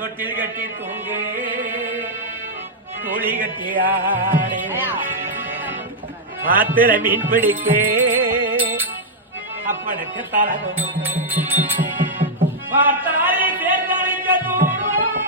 தொட்டில் கட்டி தூங்கு தூளி கட்டி ஆடே ஆத்திர மீன் பிடிக்கே அப்பனுக்கு தலகம் பார்த்தாலே சேர்த்தளிக்க தூணும்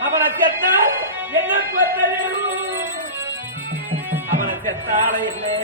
அவனை செத்தால் என்ன கொத்தலும் அவனை செத்தால இல்லை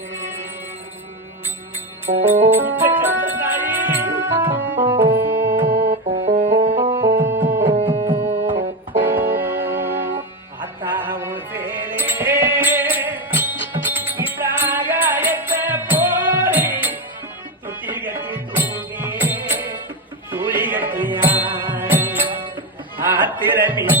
திறமை